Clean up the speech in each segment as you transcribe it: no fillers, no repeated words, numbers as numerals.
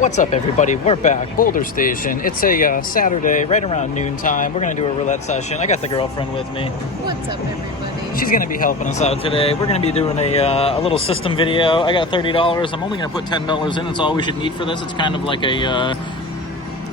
What's up, everybody? We're back, Boulder Station. It's a Saturday, right around noontime. We're going to do a roulette session. I got the girlfriend with me. What's up, everybody? She's going to be helping us out today. We're going to be doing a little system video. I got $30. I'm only going to put $10 in. That's all we should need for this. It's kind of like a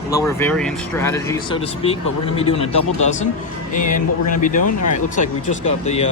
lower variance strategy, so to speak, but we're going to be doing a double dozen. And what we're going to be doing, all right, looks like we just got the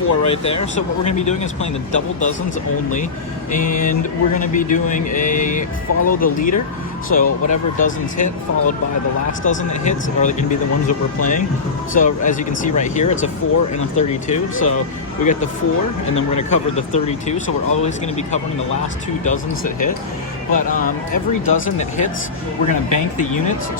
4 right there. So what we're going to be doing is playing the double dozens only, and we're going to be doing a follow the leader. So whatever dozens hit, followed by the last dozen that hits, are going to be the ones that we're playing. So as you can see right here, it's a 4 and a 32. So we got the 4, and then we're going to cover the 32. So we're always going to be covering the last 2 dozens that hit. But every dozen that hits, we're going to bank the units.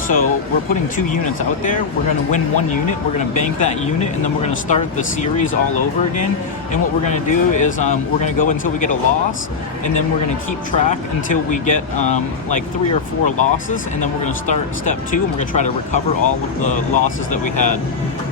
So we're putting 2 units out there. We're going to win 1 unit. We're going to bank that unit, and then we're going to start the series all over again. And what we're going to do is we're going to go until we get a loss, and then we're going to keep track until we get like 3 or 4 losses, and then we're going to start step 2, and we're going to try to recover all of the losses that we had.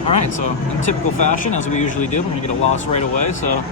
All right, so in typical fashion, as we usually do, we're going to get a loss right away. So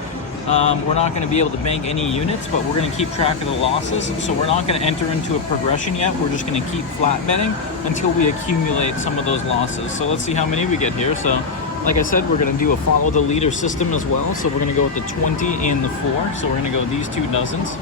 we're not going to be able to bank any units, but we're going to keep track of the losses. So we're not going to enter into a progression yet. We're just going to keep flat betting until we accumulate some of those losses. So let's see how many we get here. So like I said, we're going to do a follow the leader system as well. So we're going to go with the 20 and the 4. So we're going to go these 2 dozens.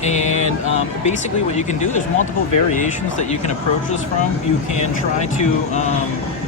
And basically what you can do, there's multiple variations that you can approach this from. You can try to,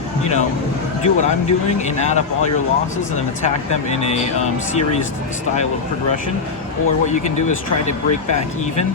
do what I'm doing and add up all your losses and then attack them in a series style of progression. Or what you can do is try to break back even.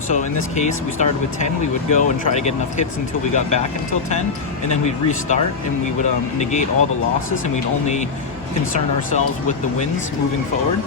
So in this case, we started with 10. We would go and try to get enough hits until we got back until 10. And then we'd restart and we would negate all the losses, and we'd only concern ourselves with the wins moving forward.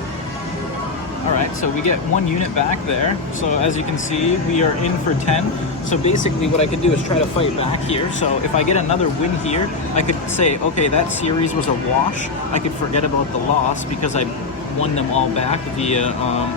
All right, so we get 1 unit back there. So as you can see, we are in for 10. So basically what I could do is try to fight back here. So if I get another win here, I could say, okay, that series was a wash. I could forget about the loss because I won them all back via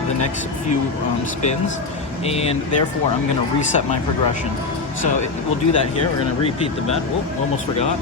the next few spins. And therefore, I'm gonna reset my progression. So we'll do that here. We're gonna repeat the bet. Whoop, almost forgot.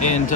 And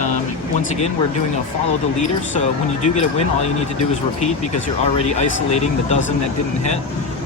once again, we're doing a follow the leader. So when you do get a win, all you need to do is repeat because you're already isolating the dozen that didn't hit.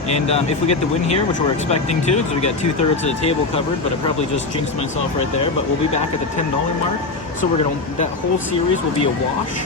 And if we get the win here, which we're expecting to, because we got 2/3 of the table covered, but I probably just jinxed myself right there. But we'll be back at the $10 mark. So we're gonna, that whole series will be a wash.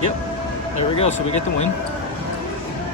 Yep, there we go. So we get the win.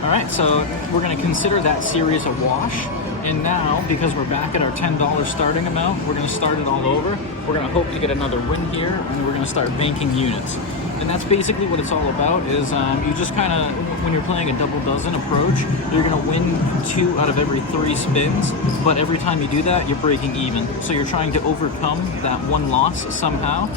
All right, so we're gonna consider that series a wash. And now, because we're back at our $10 starting amount, we're going to start it all over. We're going to hope to get another win here, and we're going to start banking units. And that's basically what it's all about, is you just kind of, when you're playing a double dozen approach, you're going to win 2 out of every 3 spins, but every time you do that, you're breaking even. So you're trying to overcome that 1 loss somehow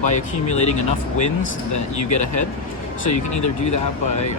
by accumulating enough wins that you get ahead. So you can either do that by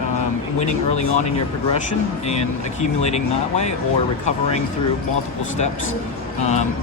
winning early on in your progression and accumulating that way, or recovering through multiple steps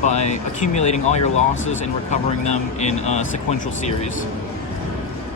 by accumulating all your losses and recovering them in a sequential series.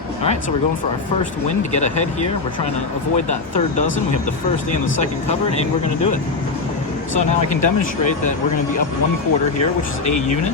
All right, so we're going for our first win to get ahead here. We're trying to avoid that 3rd dozen. We have the first and the second covered, and we're going to do it. So now I can demonstrate that we're going to be up 1/4 here, which is a unit.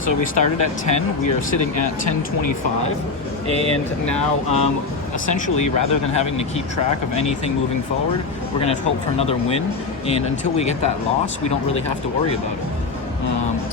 So we started at 10. We are sitting at 10.25, and now essentially, rather than having to keep track of anything moving forward, we're going to hope for another win. And until we get that loss, we don't really have to worry about it.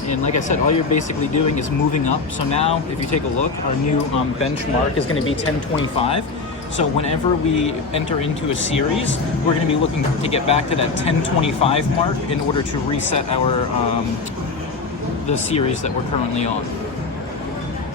And like I said, all you're basically doing is moving up. So now, if you take a look, our new benchmark is going to be 10.25. So whenever we enter into a series, we're going to be looking to get back to that 10.25 mark in order to reset our the series that we're currently on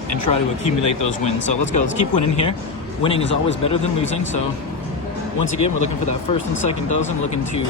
and try to accumulate those wins. So let's go. Let's keep winning here. Winning is always better than losing. So once again, we're looking for that first and second dozen, looking to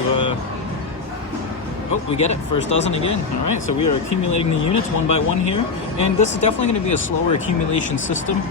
oh, we get it, first dozen again. All right, so we are accumulating the units 1 by 1 here, and this is definitely going to be a slower accumulation system.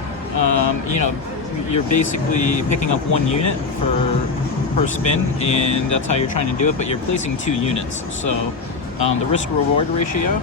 You're basically picking up 1 unit per spin, and that's how you're trying to do it, but you're placing 2 units. So the risk reward ratio,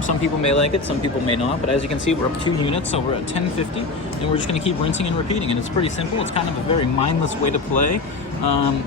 some people may like it, some people may not, but as you can see, we're up 2 units, so we're at 10.50, and we're just going to keep rinsing and repeating. And it's pretty simple. It's kind of a very mindless way to play.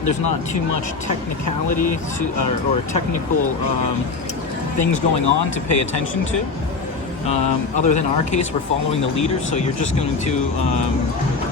There's not too much technicality or technical things going on to pay attention to. Other than our case, we're following the leader, so you're just going to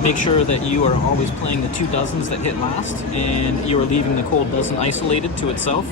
make sure that you are always playing the 2 dozens that hit last, and you are leaving the cold dozen isolated to itself.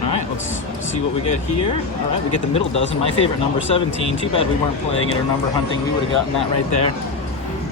All right, let's see what we get here. All right, we get the middle dozen, my favorite number, 17. Too bad we weren't playing it or number hunting. We would have gotten that right there.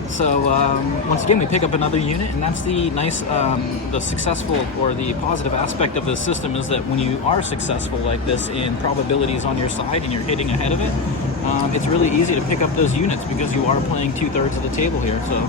So once again, we pick up another unit, and that's the nice, the successful or the positive aspect of this system is that when you are successful like this and probability is on your side and you're hitting ahead of it, it's really easy to pick up those units because you are playing 2/3 of the table here. So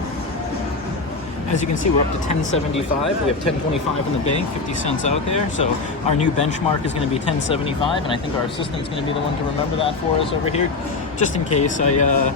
as you can see, we're up to 1075. We have 1025 in the bank, 50 cents out there. So our new benchmark is going to be 1075, and I think our assistant's going to be the one to remember that for us over here, just in case I,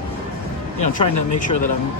trying to make sure that I'm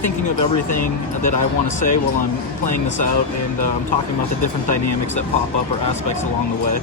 thinking of everything that I want to say while I'm playing this out, and I'm talking about the different dynamics that pop up or aspects along the way.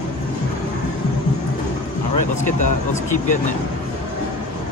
All right, let's get that. Let's keep getting it.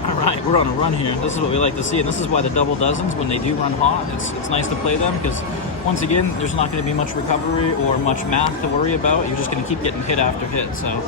All right, we're on a run here. This is what we like to see, and this is why the double dozens, when they do run hot, it's nice to play them because, once again, there's not going to be much recovery or much math to worry about. You're just going to keep getting hit after hit. So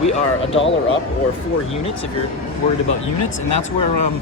we are $1 up, or 4 units if you're worried about units, and that's where I'm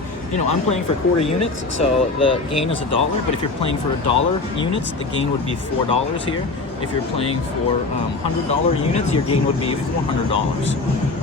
playing for quarter units, so the gain is $1. But if you're playing for $1 units, the gain would be $4 here. If you're playing for $100 units, your gain would be $400.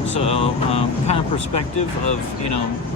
So kind of perspective of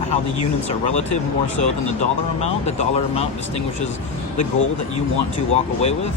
how the units are relative more so than the dollar amount. The dollar amount distinguishes the goal that you want to walk away with.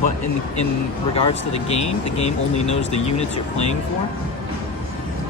But in regards to the game only knows the units you're playing for.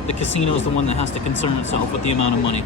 The casino is the one that has to concern itself with the amount of money.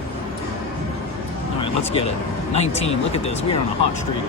All right, let's get it. 19. Look at this. We are on a hot streak,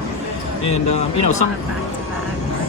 and a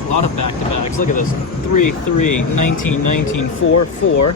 lot of back-to-backs. Look at this. 3, 3, 19, 19, 4, 4.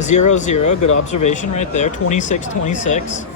0, 0. Good observation right there. 26, 26.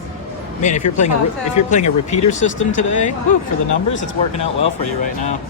Man, if you're playing a repeater system today, for the numbers, it's working out well for you right now.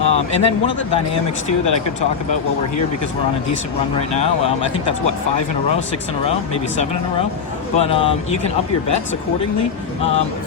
And then one of the dynamics too that I could talk about while we're here, because we're on a decent run right now. I think that's 5 in a row, 6 in a row, maybe 7 in a row. But you can up your bets accordingly.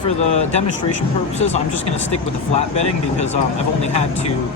For the demonstration purposes, I'm just going to stick with the flat betting because I've only had to.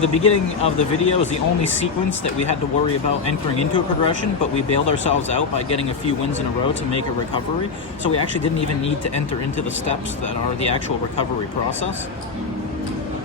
The beginning of the video is the only sequence that we had to worry about entering into a progression, but we bailed ourselves out by getting a few wins in a row to make a recovery. So we actually didn't even need to enter into the steps that are the actual recovery process.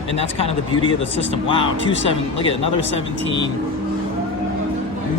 And that's kind of the beauty of the system. Wow, 2-7. Look at another 17.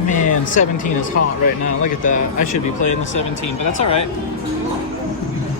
Man, 17 is hot right now. Look at that. I should be playing the 17, but that's all right.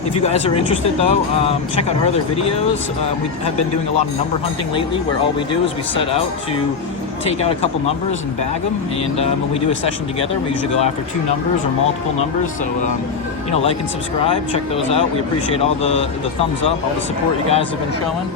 If you guys are interested, though, check out our other videos. We have been doing a lot of number hunting lately, where all we do is we set out to take out a couple numbers and bag them. And when we do a session together, we usually go after 2 numbers or multiple numbers. So, like and subscribe. Check those out. We appreciate all the thumbs up, all the support you guys have been showing.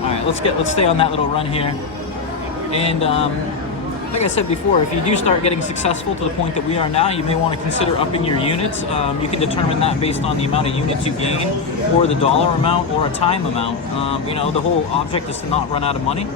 All right, let's stay on that little run here. And like I said before, if you do start getting successful to the point that we are now, you may want to consider upping your units. You can determine that based on the amount of units you gain, or the dollar amount, or a time amount. The whole object is to not run out of money.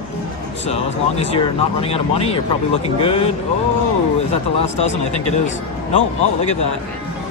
So as long as you're not running out of money, you're probably looking good. Oh, is that the last dozen? I think it is. No, oh, look at that.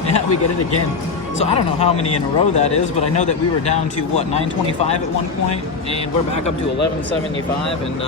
Yeah, we get it again. So I don't know how many in a row that is, but I know that we were down to, 925 at one point, and we're back up to 1175, and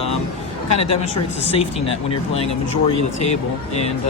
kind of demonstrates the safety net when you're playing a majority of the table. And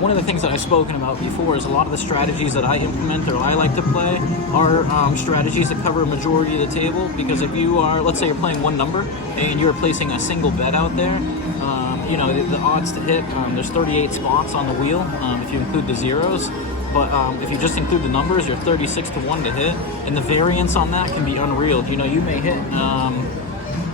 one of the things that I've spoken about before is a lot of the strategies that I implement or I like to play are strategies that cover a majority of the table, because if you are, let's say you're playing one number and you're placing a single bet out there, the odds to hit, there's 38 spots on the wheel if you include the zeros. But if you just include the numbers, you're 36 to 1 to hit, and the variance on that can be unreal. You may hit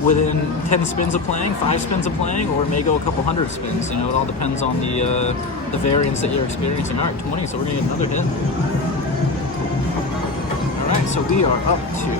within 10 spins of playing, 5 spins of playing, or it may go a couple hundred spins. It all depends on the variance that you're experiencing. All right, 20, so we're gonna get another hit. All right, so we are up to,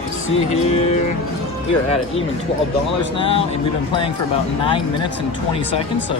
let's see here, we are at an even $12 now, and we've been playing for about 9 minutes and 20 seconds, so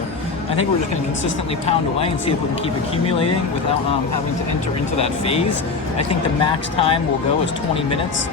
I think we're just going to consistently pound away and see if we can keep accumulating without having to enter into that phase. I think the max time we'll go is 20 minutes,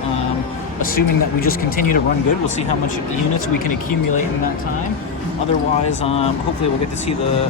assuming that we just continue to run good. We'll see how much units we can accumulate in that time. Otherwise, hopefully we'll get to see the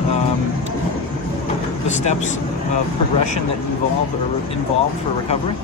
steps of progression that involved for recovery.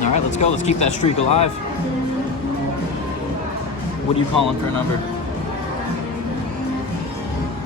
All right, let's go. Let's keep that streak alive. What are you calling for a number?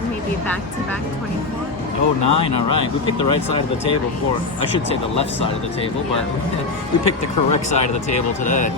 Maybe Would be back-to-back 24. Oh, 9, all right. We picked the right side of the table for, I should say the left side of the table, but we picked the correct side of the table today.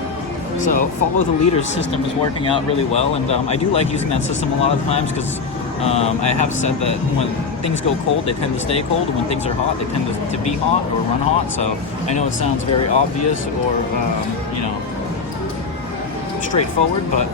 So follow the leader system is working out really well, and I do like using that system a lot of times because I have said that when things go cold, they tend to stay cold, and when things are hot, they tend to be hot or run hot. So I know it sounds very obvious or, you know, straightforward, but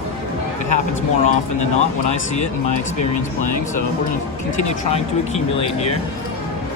it happens more often than not when I see it in my experience playing. So we're going to continue trying to accumulate here.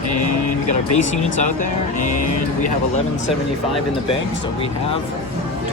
And we got our base units out there, and we have 1175 in the bank, so we have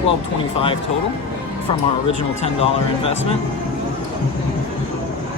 1225 total from our original $10 investment.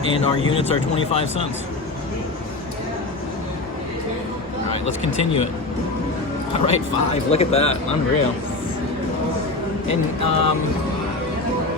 And our units are 25 cents. All right, let's continue it. All right, 5. Look at that. Unreal. And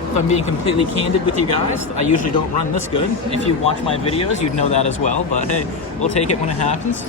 if I'm being completely candid with you guys, I usually don't run this good. If you watch my videos, you'd know that as well, but hey, we'll take it when it happens.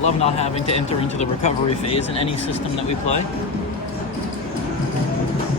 Love not having to enter into the recovery phase in any system that we play.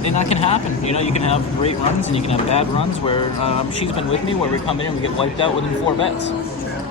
And that can happen. You know, you can have great runs and you can have bad runs where she's been with me, where we come in and we get wiped out within 4 bets.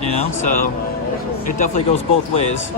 You know, so it definitely goes both ways.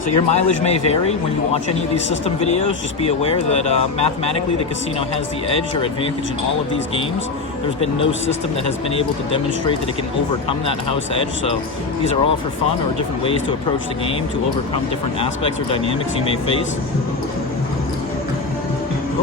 So your mileage may vary when you watch any of these system videos. Just be aware that mathematically the casino has the edge or advantage in all of these games. There's been no system that has been able to demonstrate that it can overcome that house edge. So these are all for fun or different ways to approach the game to overcome different aspects or dynamics you may face.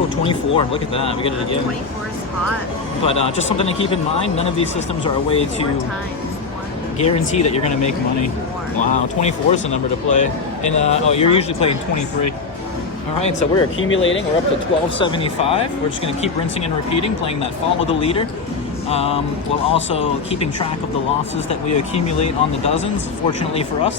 Oh, 24. Look at that. We got it again. 24 is hot. But just something to keep in mind, none of these systems are a way to guarantee that you're going to make money. Wow, 24 is the number to play. And oh, you're usually playing 23. All right, so we're accumulating. We're up to 1275. We're just going to keep rinsing and repeating, playing that follow the leader, while also keeping track of the losses that we accumulate on the dozens. Fortunately for us,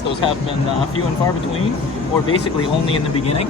those have been few and far between, or basically only in the beginning.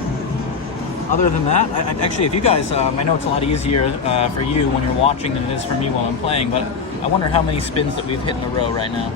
Other than that, actually, if you guys, I know it's a lot easier for you when you're watching than it is for me while I'm playing, but I wonder how many spins that we've hit in a row right now.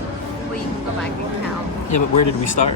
Well, you can go back and count. Yeah, but where did we start?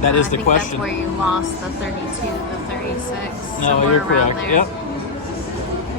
That is the question. That's where you lost the 32, the 36. No, you're correct. Yep.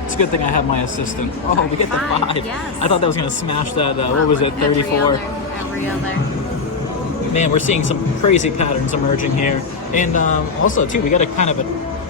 It's a good thing I have my assistant. Oh, we get the 5. Yes. I thought that was going to smash that, what was it, 34? Every other. Man, we're seeing some crazy patterns emerging here. And also, too, we got a kind of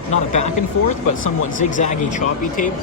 not a back and forth, but somewhat zigzaggy, choppy tape.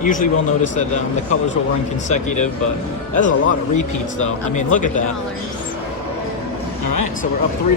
Usually we'll notice that the colors will run consecutive, but that's a lot of repeats, though. I mean, look at that. All right, so we're up $3,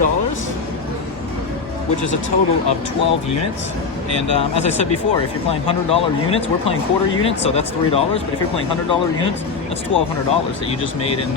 which is a total of 12 units. And as I said before, if you're playing $100 units, we're playing quarter units, so that's $3. But if you're playing $100 units, that's $1,200 that you just made in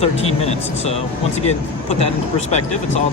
13 minutes. So once again, put that into perspective. It's all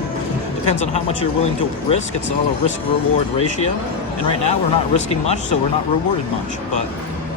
depends on how much you're willing to risk. It's all a risk-reward ratio. And right now, we're not risking much, so we're not rewarded much. But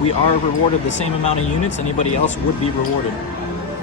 we are rewarded the same amount of units anybody else would be rewarded.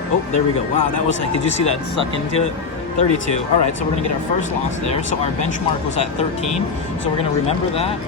Oh, there we go. Wow, that was like, did you see that suck into it? 32. All right, so we're going to get our first loss there. So our benchmark was at 13. So we're going to remember that.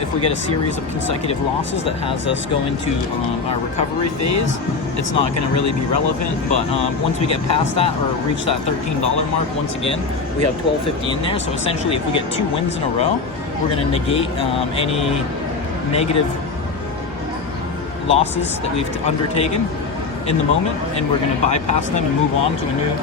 If we get a series of consecutive losses that has us go into our recovery phase, it's not going to really be relevant. But once we get past that or reach that $13 mark, once again, we have $12.50 in there. So essentially, if we get 2 wins in a row, we're going to negate any negative losses that we've undertaken in the moment, and we're going to bypass them and move on to a new.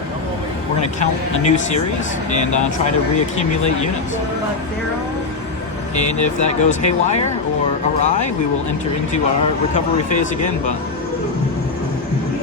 We're going to count a new series and try to reaccumulate units. And if that goes haywire or awry, we will enter into our recovery phase again. But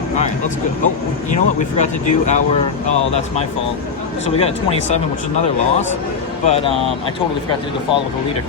all right, let's go. Oh, you know what? We forgot to do our. Oh, that's my fault. So we got 27, which is another loss. But I totally forgot to do the follow the leader.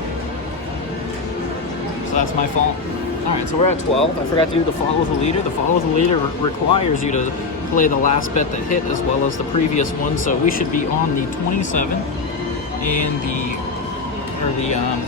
So that's my fault. All right, so we're at 12. I forgot to do the follow the leader. The follow the leader requires you to play the last bet that hit as well as the previous one. So we should be on the 27 and the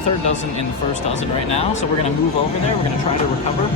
third dozen and the first dozen right now. So we're going to move over there. We're going to try to recover.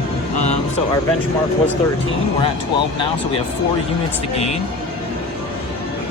So our benchmark was 13. We're at 12 now, so we have 4 units to gain.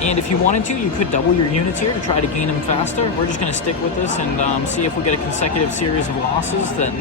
And if you wanted to, you could double your units here to try to gain them faster. We're just going to stick with this and see if we get a consecutive series of losses that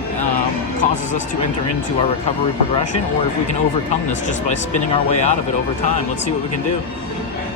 causes us to enter into our recovery progression, or if we can overcome this just by spinning our way out of it over time. Let's see what we can do.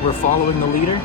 We're following the leader.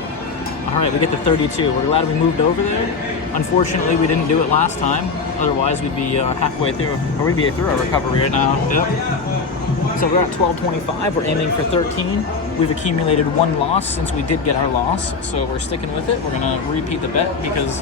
All right, we get to 32. We're glad we moved over there. Unfortunately, we didn't do it last time. Otherwise, we'd be halfway through, or we'd be through our recovery right now. Yep. So we're at 12.25. We're aiming for 13. We've accumulated one loss since we did get our loss, so we're sticking with it. We're gonna repeat the bet because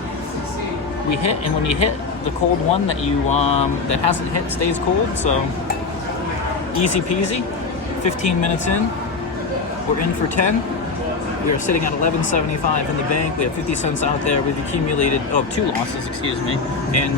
we hit, and when you hit, the cold one that you that hasn't hit stays cold. So easy peasy. 15 minutes in, we're in for 10. We are sitting at 11.75 in the bank. We have 50 cents out there. We've accumulated, 2 losses, excuse me. And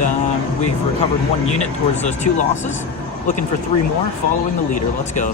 we've recovered 1 unit towards those 2 losses. Looking for 3 more, following the leader. Let's go.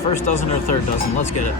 First dozen or third dozen, let's get it.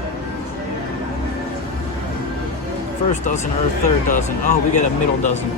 First dozen or third dozen. Oh, we get a middle dozen.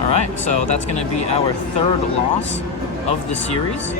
All right, so that's gonna be our 3rd loss of the series.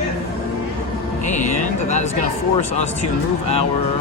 And that is gonna force us to move our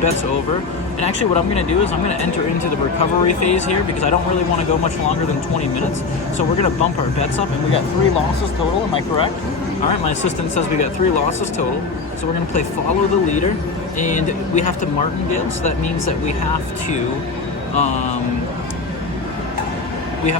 bets over. And actually what I'm gonna do is I'm gonna enter into the recovery phase here because I don't really wanna go much longer than 20 minutes. So we're gonna bump our bets up, and we got 3 losses total, am I correct? All right, my assistant says we got 3 losses total. So we're gonna play follow the leader, and we have to martingale, so that means that we have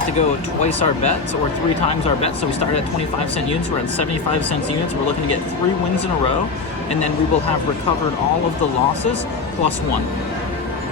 to go twice our bets or 3 times our bets. So we started at 25-cent units, we're at 75-cent units. We're looking to get 3 wins in a row, and then we will have recovered all of the losses plus 1.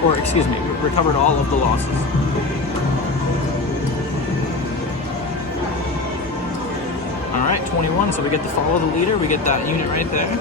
Or excuse me, recovered all of the losses. All right, 21, so we get to follow the leader. We get that unit right there.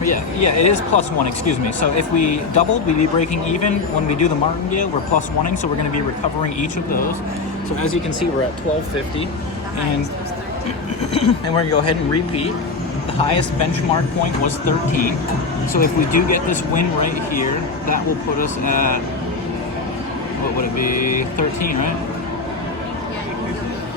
Yeah, it is plus 1, excuse me. So if we doubled, we'd be breaking even. When we do the martingale, we're plus 1-ing, so we're gonna be recovering each of those. So as you can see, we're at 12.50, and we're gonna go ahead and repeat. The highest benchmark point was 13. So if we do get this win right here, that will put us at, what would it be, 13, right?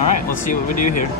All right, let's see what we do here.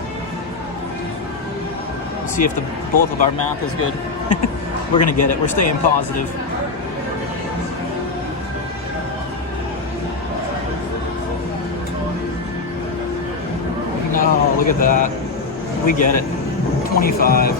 Let's see if both of our math is good. We're gonna get it. We're staying positive. No, look at that. We get it. 25.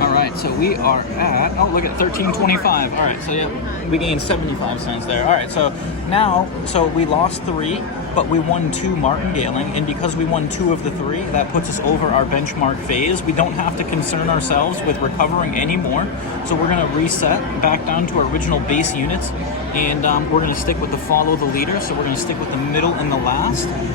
All right, so we are at, look at 13.25. All right, so yeah, we gained 75 cents there. All right, so now, we lost 3, but we won 2 martingaling, and because we won 2 of the 3, that puts us over our benchmark phase. We don't have to concern ourselves with recovering anymore, so we're gonna reset back down to our original base units, and we're gonna stick with the follow the leader, so we're gonna stick with the middle and the last,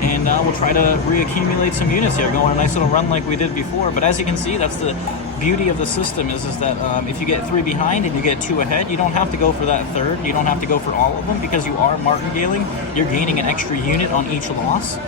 and we'll try to reaccumulate some units here, go on a nice little run like we did before. But as you can see, that's the beauty of the system is that if you get 3 behind and you get 2 ahead, you don't have to go for that third. You don't have to go for all of them because you are martingaling. You're gaining an extra unit on each loss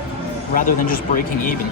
rather than just breaking even.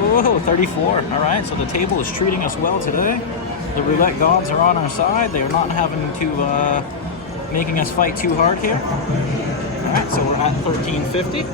Whoa, 34. All right, so the table is treating us well today. The roulette gods are on our side. They are not having to making us fight too hard here. All right, so we're at 13.50.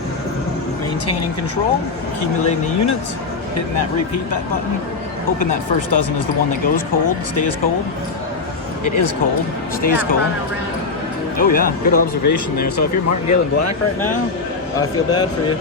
Maintaining control, accumulating the units, hitting that repeat bet button. Hoping that first dozen is the one that goes cold, stays cold. It is cold, stays cold. Oh yeah, good observation there. So if you're martingale in black right now, I feel bad for you.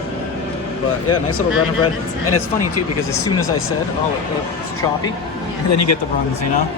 But yeah, nice little run of red. And it's funny too because as soon as I said, it's choppy, and then you get the runs, you know?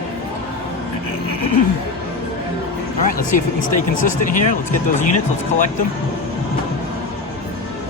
All right, let's see if we can stay consistent here. Let's get those units, let's collect them.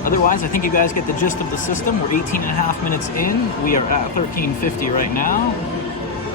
Otherwise, I think you guys get the gist of the system. We're 18.5 minutes in. We are at 13.50 right now.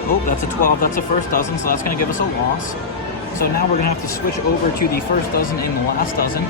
Oh, that's a 12. That's a first dozen, so that's going to give us a loss. So now we're going to have to switch over to the first dozen and the last dozen.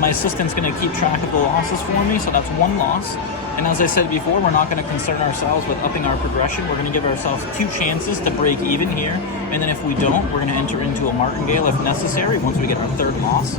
My assistant's going to keep track of the losses for me, so that's 1 loss. And as I said before, we're not going to concern ourselves with upping our progression. We're going to give ourselves 2 chances to break even here. And then if we don't, we're going to enter into a martingale if necessary once we get our 3rd loss.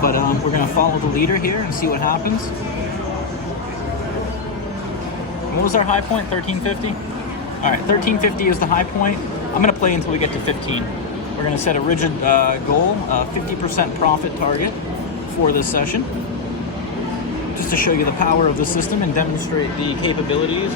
But we're going to follow the leader here and see what happens. What was our high point? 13.50? All right, 13.50 is the high point. I'm going to play until we get to 15. We're going to set a rigid goal, 50% profit target for this session, just to show you the power of the system and demonstrate the capabilities.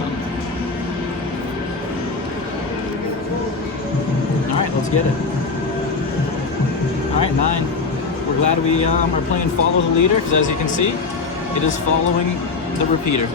All right, let's get it. All right, 9. We're glad we are playing follow the leader because as you can see, it is following the repeater.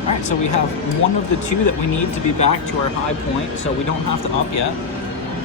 All right, so we have 1 of the 2 that we need to be back to our high point, so we don't have to up yet.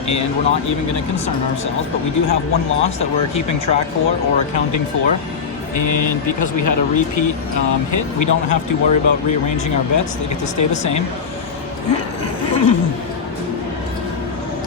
And we're not even going to concern ourselves, but we do have 1 loss that we're keeping track for or accounting for. And because we had a repeat hit, we don't have to worry about rearranging our bets. They get to stay the same.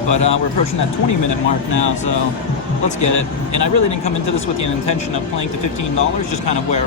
But we're approaching that 20-minute mark now, so let's get it. And I really didn't come into this with the intention of playing to $15, just kind of where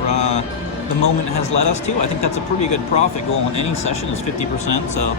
the moment has led us to. I think that's a pretty good profit goal in any session is 50%, so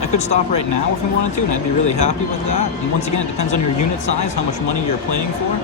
I could stop right now if we wanted to, and I'd be really happy with that. And once again, it depends on your unit size, how much money you're playing for.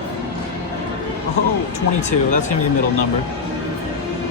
Oh, 22, that's gonna be the middle number.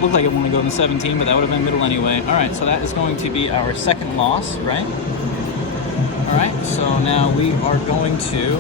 Looked like it wanted to go in the 17, but that would have been middle anyway. All right, so that is going to be our second loss, right? All right, so now we are going to,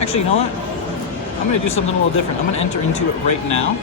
actually, you know what? I'm gonna do something a little different. I'm gonna enter into it right now.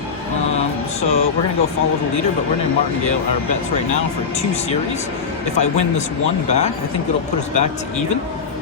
So we're gonna go follow the leader, but we're gonna martingale our bets right now for 2 series. If I win this one back, I think it'll put us back to even.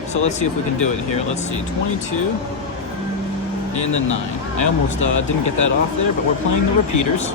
So let's see if we can do it here. Let's see, 22 and then 9. I almost didn't get that off there, but we're playing the repeaters.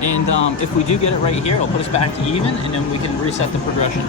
And if we do get it right here, it'll put us back to even, and then we can reset the progression.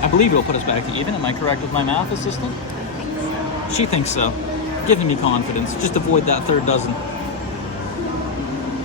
I believe it'll put us back to even. Am I correct with my math assistant? I think so. She thinks so. Giving me confidence. Just avoid that third dozen.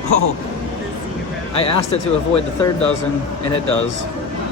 Oh, The 0. I asked it to avoid the third dozen, and it does,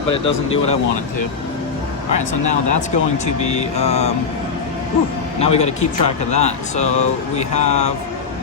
but it doesn't do what I want it to. All right, so now that's going to be, now we got to keep track of that. So we have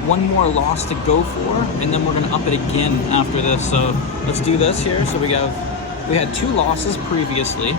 one more loss to go for, and then we're going to up it again after this. So let's do this here. So we had 2 losses previously.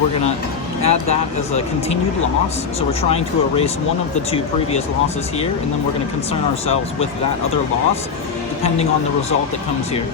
We're going to add that as a continued loss. So we're trying to erase one of the 2 previous losses here, and then we're going to concern ourselves with that other loss, depending on the result that comes here.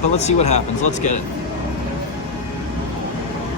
But let's see what happens. Let's get it.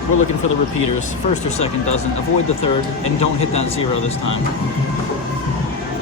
We're looking for the repeaters. First or second dozen. Avoid the third, and don't hit that 0 this time.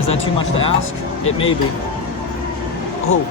Is that too much to ask? It may be. Oh,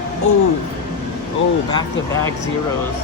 back-to-back zeros.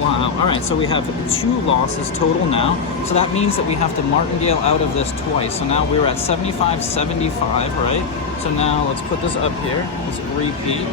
Wow. All right, so we have 2 losses total now. So that means that we have to martingale out of this twice. So now we're at 75-75, right? So now let's put this up here. Let's repeat.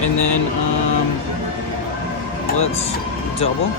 And then let's double.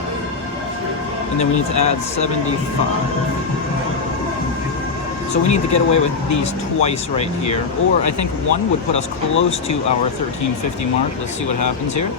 And then we need to add 75. So we need to get away with these twice right here. Or I think 1 would put us close to our 1350 mark. Let's see what happens here.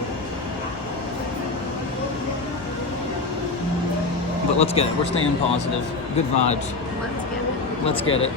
But let's get it. We're staying positive. Good vibes. Let's get it. Let's get it.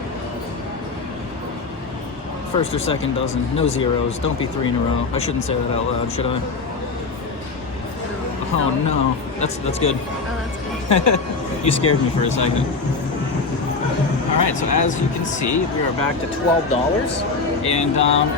First or second dozen. No zeros. Don't be 3 in a row. I shouldn't say that out loud, should I? Oh no. That's good. Oh, that's good. You scared me for a second. All right, so as you can see, we are back to $12. And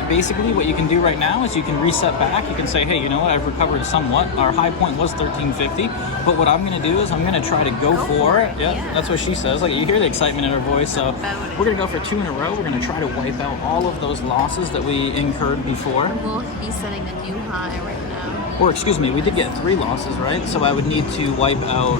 basically what you can do right now is you can reset back. You can say, hey, you know what? I've recovered somewhat. Our high point was $13.50. But what I'm going to do is I'm going to try to go for it. Yeah, that's what she says. Like, you hear the excitement in her voice. So we're going to go for 2 in a row. We're going to try to wipe out all of those losses that we incurred before. We'll be setting a new high right now. Or excuse me, we did get 3 losses, right? So I would need to wipe out,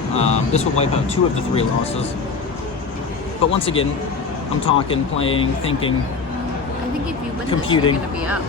this would wipe out 2 of the 3 losses. But once again, I'm talking, playing, thinking, I think if you win computing. this, you're going to be up.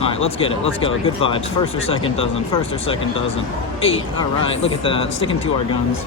All right, let's get it. Let's go. Good vibes. First or second dozen. First or second dozen. 8. All right, look at that. Sticking to our guns.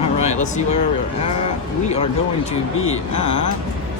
All right, let's see where we're at. We are going to be at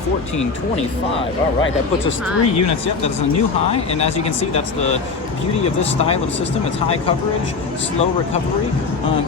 1425. All right, that puts us 3 units. Yep, that is a new high. And as you can see, that's the beauty of this style of system. It's high coverage, slow recovery.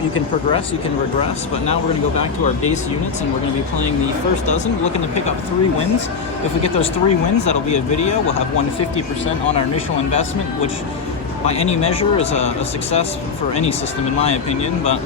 You can progress, you can regress. But now we're going to go back to our base units, and we're going to be playing the first dozen, looking to pick up 3 wins. If we get those 3 wins, that'll be a video. We'll have won 50% on our initial investment, which by any measure is a success for any system, in my opinion. But,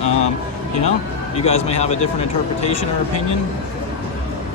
you know, you guys may have a different interpretation or opinion.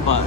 But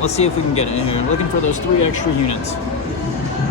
let's see if we can get it in here. Looking for those 3 extra units.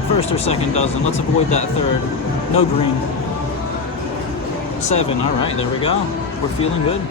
First or second dozen. Let's avoid that third. No green. 7. All right, there we go. We're feeling good.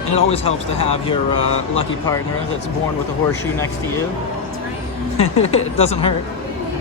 And it always helps to have your lucky partner that's born with a horseshoe next to you. That's right. It doesn't hurt.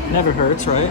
Never hurts, right?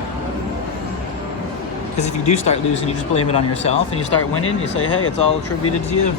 Because if you do start losing, you just blame it on yourself. And you start winning, you say, hey, it's all attributed to you.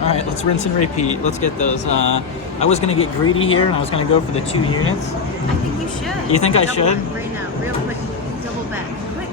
All right, let's rinse and repeat. Let's get those. I was going to get greedy here, and I was going to go for the 2 units. I think you should. You think I Double should? Right now, real quick. Double back. Quick.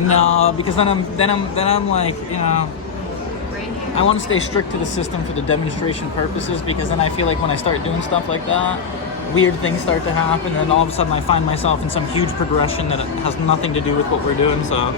No, because then I'm like, you know, right here. I want to stay strict to the system for the demonstration purposes, because then I feel like when I start doing stuff like that, weird things start to happen, and then all of a sudden I find myself in some huge progression that has nothing to do with what we're doing. So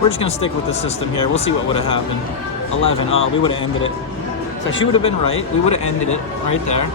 we're just going to stick with the system here. We'll see what would have happened. 11. Oh, we would have ended it. So she would have been right. We would have ended it right there.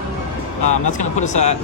That's going to put us at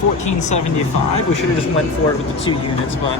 1475. We should have just went for it with the 2 units, but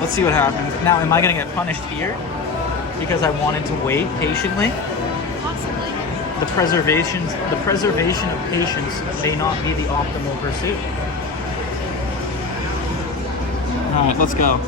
let's see what happens. Now, am I going to get punished here because I wanted to wait patiently? Possibly. The preservation of patience may not be the optimal pursuit. All right, let's go.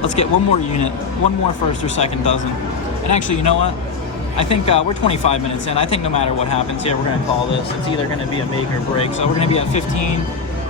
Let's get one more unit, one more first or second dozen. And actually, you know what? I think we're 25 minutes in. I think no matter what happens here, we're going to call this. It's either going to be a make or break. So we're going to be at 15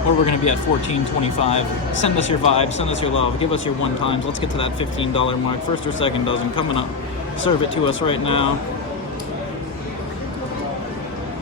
or we're going to be at 14.25. Send us your vibes, send us your love, give us your one times. Let's get to that $15 mark. First or second dozen coming up. Serve it to us right now.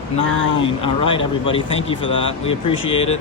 9. All right, everybody. Thank you for that. We appreciate it.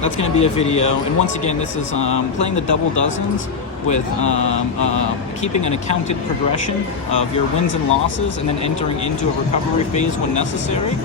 That's going to be a video. And once again, this is playing the double dozens with keeping an accounted progression of your wins and losses, and then entering into a recovery phase when necessary.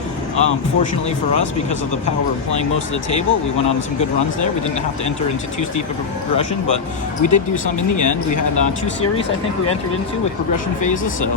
Fortunately for us, because of the power of playing most of the table, we went on some good runs there. We didn't have to enter into too steep of a progression, but we did do some in the end. We had 2 series, I think, we entered into with progression phases, so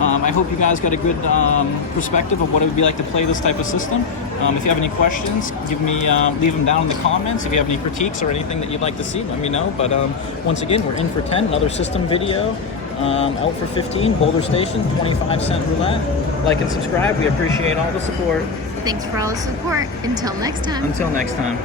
I hope you guys got a good perspective of what it would be like to play this type of system. If you have any questions, leave them down in the comments. If you have any critiques or anything that you'd like to see, let me know. But once again, we're in for 10, another system video. Out for 15, Boulder Station, 25-cent roulette. Like and subscribe. We appreciate all the support. Thanks for all the support. Until next time. Until next time.